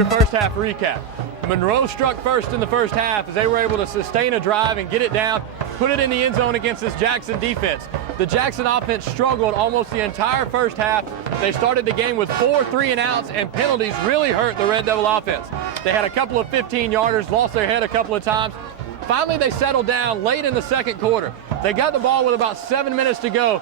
your first half recap. Monroe struck first in the first half as they were able to sustain a drive and get it down, put it in the end zone against this Jackson defense. The Jackson offense struggled almost the entire first half. They started the game with 4 3-and-outs, and penalties really hurt the Red Devil offense. They had a couple of 15-yarders, lost their head a couple of times. Finally, they settled down late in the second quarter. They got the ball with about 7 minutes to go.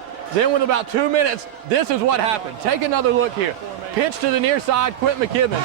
Then with about 2 minutes, this is what happened. Take another look here. Pitch to the near side, Quint McKibben.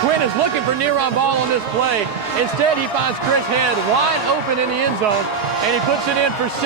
Quint is looking for near-on ball on this play. Instead, he finds Chris Head wide open in the end zone, and he puts it in for 6.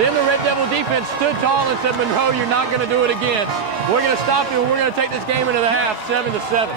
Then the Red Devil defense stood tall and said, Monroe, you're not going to do it again. We're going to stop you, and we're going to take this game into the half, 7-7.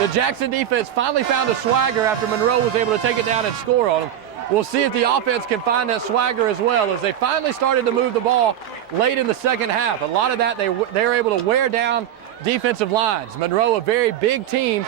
The Jackson defense finally found a swagger after Monroe was able to take it down and score on them. We'll see if the offense can find that swagger as well, as they finally started to move the ball late in the second half. A lot of that, they were able to wear down defensive lines. Monroe, a very big team,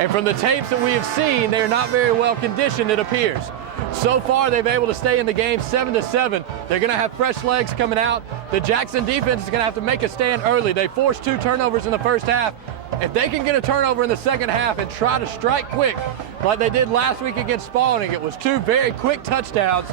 and from the tapes that we have seen, they are not very well conditioned, it appears. So far, they've been able to stay in the game 7-7. They're going to have fresh legs coming out. The Jackson defense is going to have to make a stand early. They forced 2 turnovers in the first half. If they can get a turnover in the second half and try to strike quick like they did last week against Spalding, it was 2 very quick touchdowns.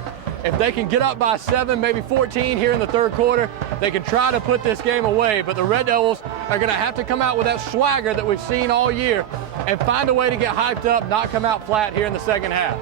If they can get up by 7, maybe 14 here in the third quarter, they can try to put this game away. But the Red Devils are going to have to come out with that swagger that we've seen all year and find a way to get hyped up, not come out flat here in the second half.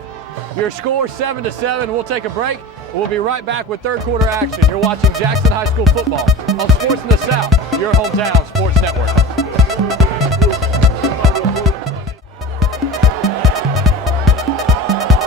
Your score 7-7. We'll take a break. We'll be right back with third quarter action. You're watching Jackson High School football on Sports in the South, your hometown sports network.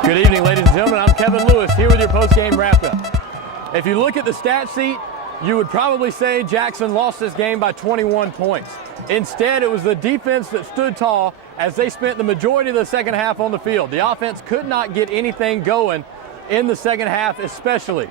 Good evening, ladies and gentlemen. I'm Kevin Lewis here with your post-game wrap-up. If you look at the stat sheet, you would probably say Jackson lost this game by 21 points. Instead, it was the defense that stood tall as they spent the majority of the second half on the field. The offense could not get anything going in the second half especially.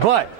But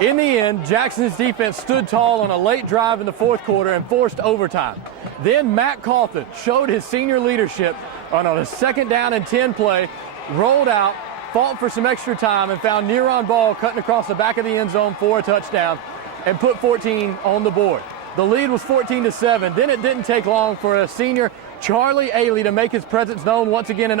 in the end, Jackson's defense stood tall on a late drive in the fourth quarter and forced overtime. Then Matt Coughlin showed his senior leadership on a 2nd down and 10 play, rolled out, fought for some extra time, and found near-on ball cutting across the back of the end zone for a touchdown and put 14 on the board. The lead was 14-7. Then it didn't take long for a senior, Charlie Ailey, to make his presence known once again in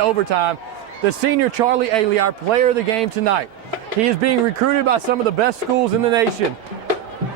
overtime. The senior Charlie Ailey, our player of the game tonight. He is being recruited by some of the best schools in the nation.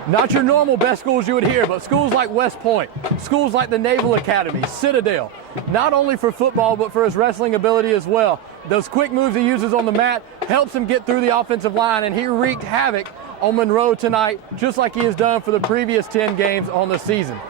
Not your normal best schools you would hear, but schools like West Point, schools like the Naval Academy, Citadel, not only for football, but for his wrestling ability as well. Those quick moves he uses on the mat helps him get through the offensive line, and he wreaked havoc on Monroe tonight, just like he has done for the previous 10 games on the season.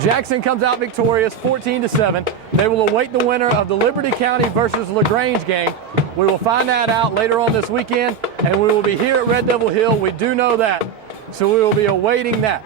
Jackson comes out victorious, 14-7. They will await the winner of the Liberty County versus LaGrange game. We will find that out later on this weekend, and we will be here at Red Devil Hill. We do know that. So we will be awaiting that.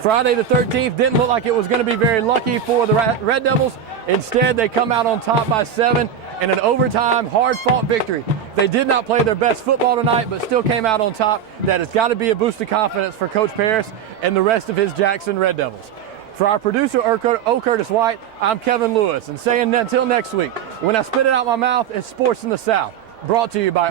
Friday the 13th didn't look like it was going to be very lucky for the Red Devils. Instead, they come out on top by 7 in an overtime, hard-fought victory. They did not play their best football tonight, but still came out on top. That has got to be a boost of confidence for Coach Paris and the rest of his Jackson Red Devils. For our producer, O. Curtis White, I'm Kevin Lewis. And saying until next week, when I spit it out my mouth, it's Sports in the South. Brought to you by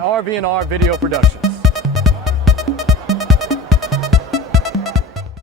RV&R Video Productions.